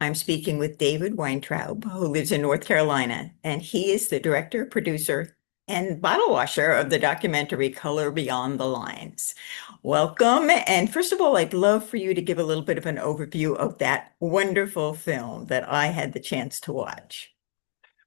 I'm speaking with David Weintraub, who lives in North Carolina, and he is the director, producer, and bottle washer of the documentary Color Beyond the Lines. Welcome. And first of all, I'd love for you to give a little bit of an overview of that wonderful film that I had the chance to watch.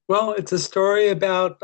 Well, it's a story about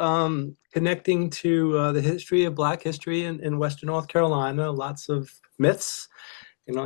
connecting to the history of Black history in Western North Carolina. Lots of myths.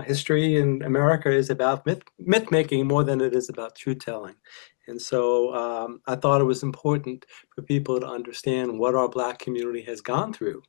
History in America is about myth making more than it is about truth telling. And so I thought it was important for people to understand what our Black community has gone through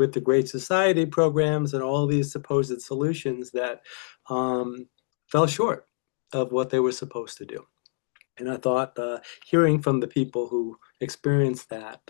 with the Great Society programs and all these supposed solutions that fell short of what they were supposed to do. And I thought hearing from the people who experienced that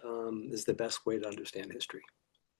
is the best way to understand history.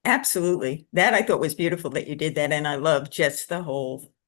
Absolutely. That I thought was beautiful that you did that. And I love just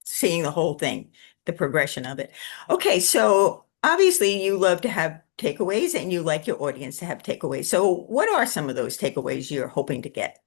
seeing the whole thing, the progression of it. Okay, so obviously you love to have takeaways and you like your audience to have takeaways. So what are some of those takeaways you're hoping to get?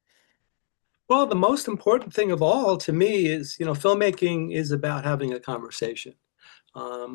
Well, the most important thing of all to me is, filmmaking is about having a conversation.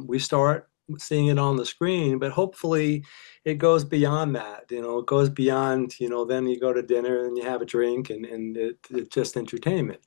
We start seeing it on the screen, but hopefully it goes beyond that. It goes beyond, then you go to dinner and you have a drink and it's just entertainment.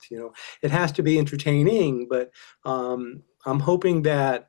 It has to be entertaining, but I'm hoping that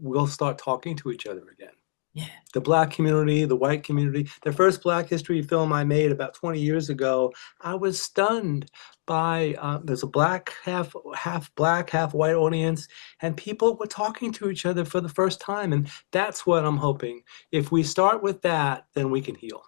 we'll start talking to each other again. Yeah. The Black community, the white community. The first Black history film I made about 20 years ago, I was stunned by there's a half Black, half white audience, and people were talking to each other for the first time, and that's what I'm hoping. If we start with that, then we can heal.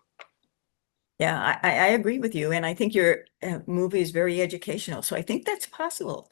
Yeah, I agree with you. And I think your movie is very educational. So I think that's possible.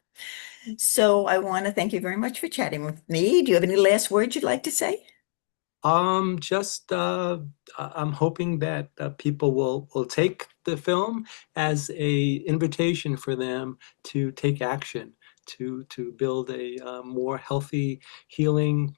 So I want to thank you very much for chatting with me. Do you have any last words you'd like to say? Just I'm hoping that people will take the film as a invitation for them to take action, to build a more healthy, healing,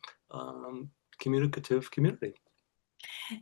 communicative community.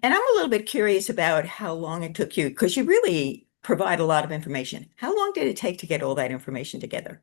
And I'm a little bit curious about how long it took you, because you really provide a lot of information. How long did it take to get all that information together?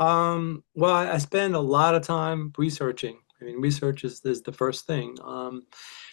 Well, I spend a lot of time researching. I mean, research is the first thing.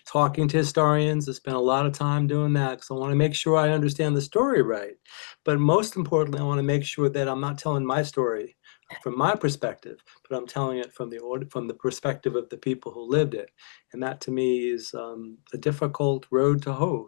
Talking to historians, I spent a lot of time doing that because I want to make sure I understand the story right. But most importantly, I want to make sure that I'm not telling my story from my perspective, but I'm telling it from the perspective of the people who lived it. And that to me is a difficult road to hoe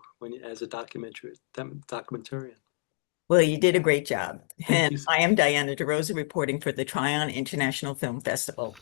as a documentarian. Well, you did a great job. Thank And you so I much. am Diana DeRosa reporting for the Tryon International Film Festival.